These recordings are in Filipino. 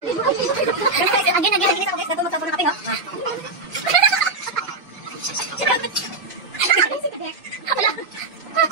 Again, sa guys, nagumot na kape, ha?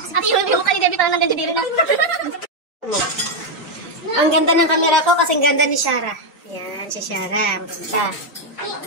Ate, yung ka ni Debbie parang nandiyan dito na. Ang ganda ng camera ko kasi ang ganda ni Shara. Yan, si Shara.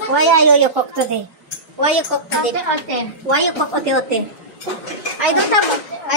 Why are you cook today? Why you cook today? Why you cook ote-ote? I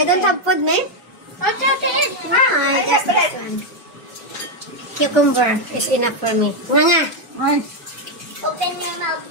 don't have food, man. Ote-ote. Just this one. Cucumber is enough for me. Nga. Open your mouth.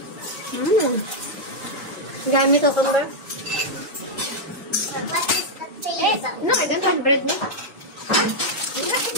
Gamit cucumber. What is the taste? No, I don't have bread.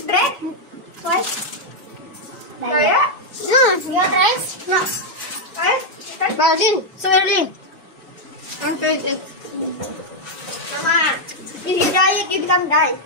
Bread? What? Kaya? No, you want rice? No. Balin, so early. I'm trying it. Mama, if you diet, you become die.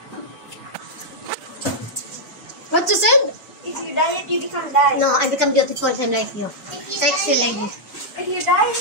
What you said? If you diet, you become die. No, I become beautiful and like you. Sexy lady. If you die,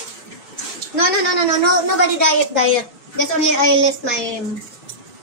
No, nobody diet. Just only I list my,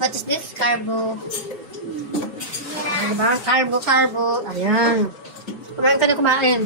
what is this? Carbo. Diba? Carbo. Ayan. Kumain ka na kumain.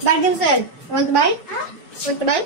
Bargain sale. Want to buy? huh? Want to buy?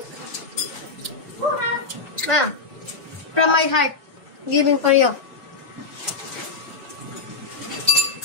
From my heart. Giving for you.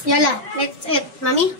Yala, let's eat. Mami?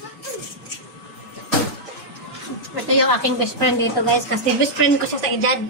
Ito yung aking best friend dito, guys. Kasi best friend ko siya sa edad.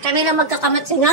Kami na magkakamat si Nga!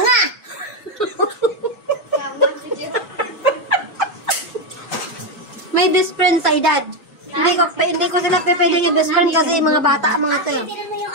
May best friend sa edad. Hindi ko sila pwedeng yung best friend kasi mga bata, mga to. Tinan mo yung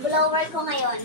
blower ko ngayon.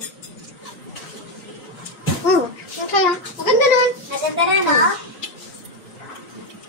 Okay lang. Maganda naman. Maganda na, no?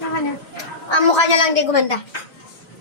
Maganda. Ang mukha niya lang hindi gumanda.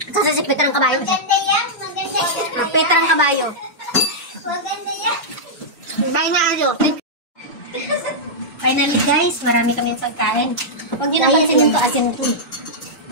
Kasi si Peter ang kabayo. Maganda yan. Maganda yan. Peter ang kabayo. Maganda yan. Bye na ayo. Finally guys, marami kami pagkain. Huwag niyo napansin yung asin ko.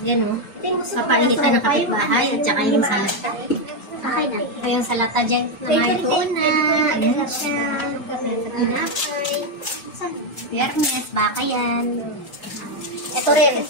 Yan o. Papainitan ng kapitbahay at saka yung salata. Okay na. Ito yung salata dyan. Na may tuna. Ayan siya. Biyernes, baka yan. Ito rin.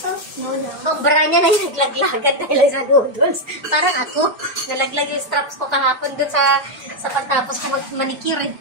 Sobra niya na yung naglaglagan dahil sa noodles. Parang ako, nalaglag yung straps ko kahapon dun sa pagtapos ko mag-manicure eh.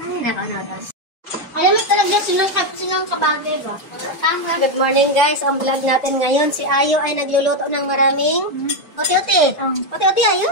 Ay, nako. Alam mo talaga sinong kabagay ba? Good morning guys, ang vlog natin ngayon. Si Ayo ay nagluluto ng maraming ote-ote. Ote-ote, Ayo?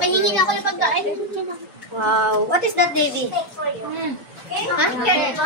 Pahingin ako ng pagkain. Wow, what is that, Davy? Ha? Okay.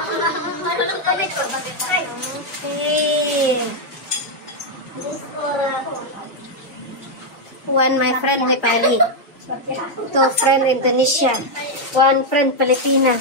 One my friend Nepali. Two friend Indonesia. One friend Filipina.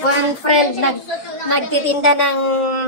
One friend nagtitinda ng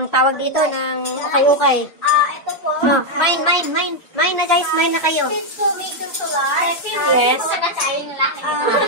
tawag dito ng ukay-ukay. Ito po. No, mine na guys, mine na kayo. It's to make the solar. Yes. Nakakain ng laki nito.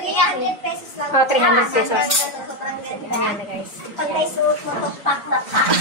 300 pesos lang. Oh, 300 pesos. Sobrang ganda. Ayan na guys. Pag may suot mo, pack na pack.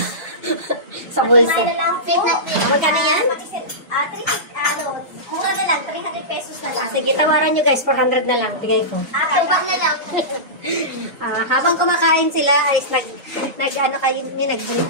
Sa bulsa. Pag lang fit na fit. Magkano yan? Mura na lang, 300 pesos na lang. Sige, tawaran nyo guys, 400 na lang. Bigay ko. Tumbang na lang. Habang kumakain sila, ay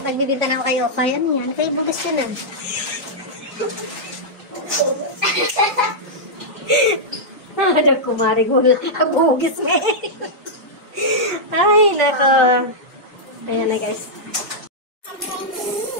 nagbibinta na ako kayo. Kaya ano yan? Kayo bugas yun ah. Nagkumarigol. Bugis me. Ay, nako. Ayan na guys.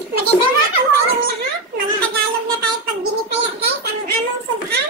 Magandang hapon sa inyong lahat. Mga Tagalog na tayo pag ginitaya guys. Ang among sudhan.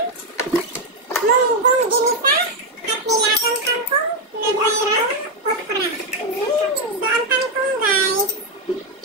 Munggong ginita at nilagang kangkong na bayraw opera. So ang kangkong guys,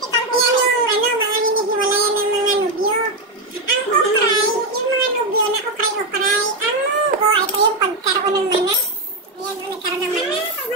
yan yung mga hinihiwalayan ng mga nubyo. Ang okray, yung mga nubyo na okray-okray. Ang munggo, ito yung pagkaroon ng manas. Yan yung nagkaroon ng manas. No,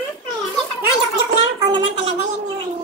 joke lang. Ikaw naman talaga yan yung ano.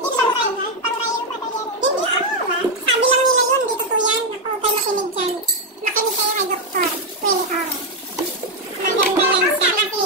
Sabi lang nila yun, di totoo yan. Ako, huwag kayo makinig dyan. Makinig kayo kay Dr. Welcome. Maganda yan siya kasi,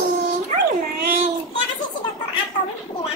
naman. Kaya kasi si Dr. Atom, di ba?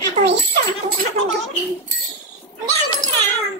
Atoy. Atom ba yan? Hindi, ang Dr. Atom.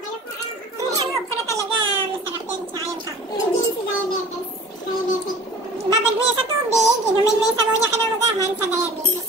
Hindi, ang Dr. talaga, masarap yan siya. Ayaw ka. Hindi yun si diabetes. Diabetic. Babad mo yan sa tubig, inumin mo yung sabaw niya ka na magahan sa diabetes.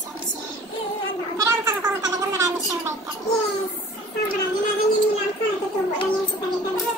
Pero ang kangkong talaga marami siyang vitamin. Yes. Sobra, ginaganyan nila ako. Tutubo lang yan sa palitan. Kaya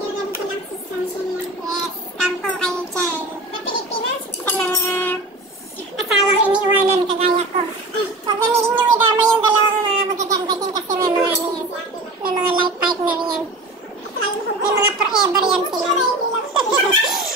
ganito lang sustansya niya. Nagbabaryan sila.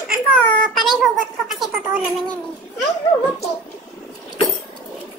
Ako, panay hugot ko kasi totoo naman yan eh. Ay, hugot eh.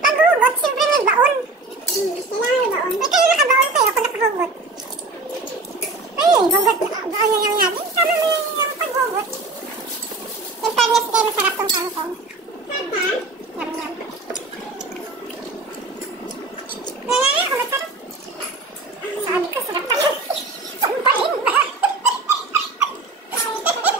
Pag hugot, siyempre may baon. Kailangan baon. May kayo nakabaon kayo ako nakahugot. Ayun, hugot. Baon na lang natin. Sama mo yung paghugot. Yung fairness kayo, masarap tong kangkong. Saka? Yum-yum. Wala nga ako, masarap. Sabi ko, sarap pala. Sampalin ba?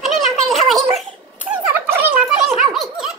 Ano lang palaway mo? Ang sarap pala rin lang palaway niya.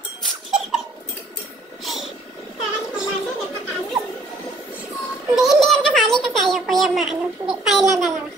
Hindi yan kasali kasi ayaw ko yung maano. Hindi, tayo lang dalawa.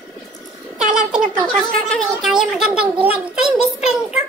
Ikaw lang pinupokus ko kasi ikaw yung magandang dilag. Ikaw yung best friend ko.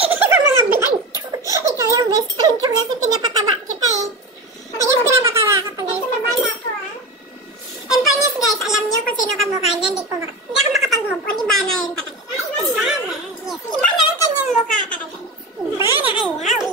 Ikaw mga vlog ko. Ikaw yung best friend ko kasi pinapataba kita eh. Kapag yung pinapatawa ka pa guys. Tumabala ako ah. And fairness guys, alam niyo kung sino kamukha niya. Hindi ako makapag-move on. Iba na yun talaga. Iba na. Yes. Iba na ang kanyang mukha talaga. Iba na ang lawi.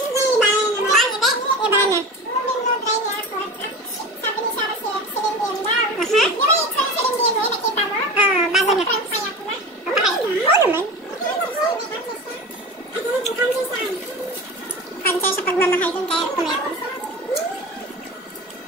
Hindi, iba na naman. Iba na. Sabi ni Sarah silindiyan daw. Di ba yung silindiyan mo yun? Nakita mo? Oo, bago na. Payat na. Oo naman. Concern sa pagmamahal dun kaya kumeron.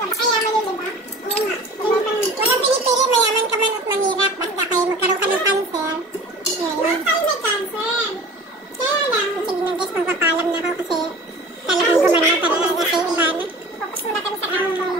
Napakayaman yun, diba? Oo nga. Walang pinipili, mayaman ka man at mahirap. Basta kayo magkaroon ka ng cancer. Ngayon. Tayo may cancer. Kaya lang. Sige na guys, magpapalam na ako kasi talagang gumana talaga kasi iba na. Focus muna kami sa amo.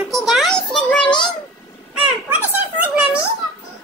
Okay guys, good morning. What is your food, mommy?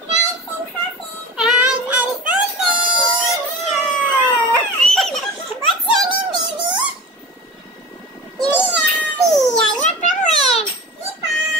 Rice and sausage. Rice and sausage. What's your name, baby? Pia. Pia, you're from where? Nepal.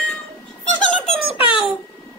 Say hello to Nepal.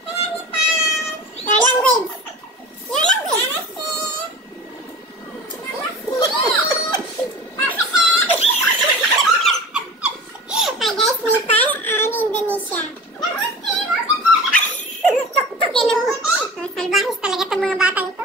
Hello, Nepal. Your language. Your language. Hi guys, Nepal and Indonesia. Tuk-tukin na mo. Salbahis talaga itong mga bata ito.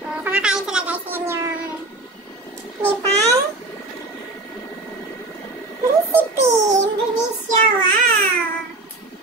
Kumakain sila guys. Yan yung Nepal. Recipe, Indonesia. Wow.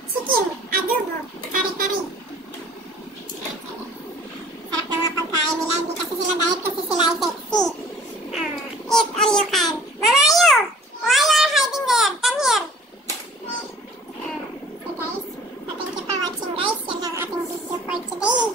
Chicken, adobo, kari-kari. Sarap ng mga pagkain nila. Hindi kasi sila diet kasi sila ay sexy. Eat all you can. Mamayo! Why you are hiding there? Come here. Okay guys. So thank you for watching guys. Yan ang ating video for today.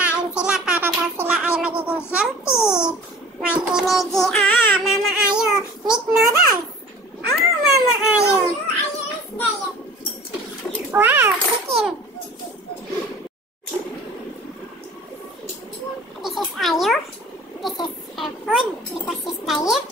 Kain sila para daw sila ay magiging healthy. May energy. Mama Ayo. Meat noodles. Oh, Mama Ayo. Wow, chicken. This is Ayo. This is her food because she's diet.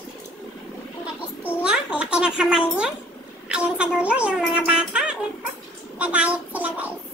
And that is Tia. Laki ng hamal niya. Ayun sa dulo, yung mga bata. Na-diet sila guys.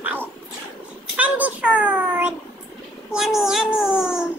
Diet. Candy food. Yummy, yummy.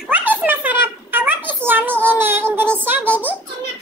What is masarap? What is yummy in Indonesia, baby? Enak.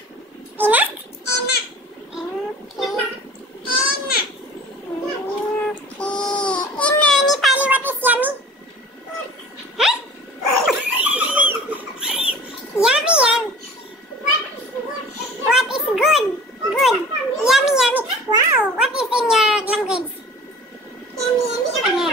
Enak? Enak. Okay. Enak. Okay. In Nepali, what is yummy? Huh? Yummy, yum. What is good? Good. Yummy, yummy. Wow. What is in your language? Yummy, yummy.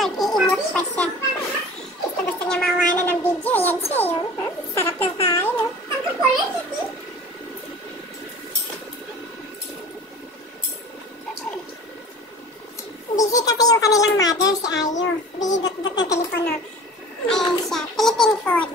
Nag-i-emote pa siya. Gusto niya mawanan ng video. Yan siya yun. Sarap ng kain. Ang kapulit. Busy kasi yung kanilang mother, si Ayo. Busy dot-dot ng telepono. Ayan siya. Philippine food.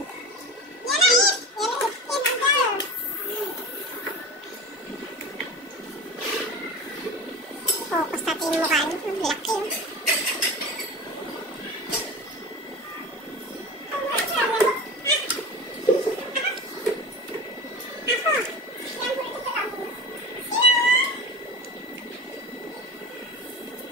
Yan na it! Yan na it! Yan na girl! Focus natin yung mukha niyo. Laki yun.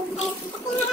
Kasi nga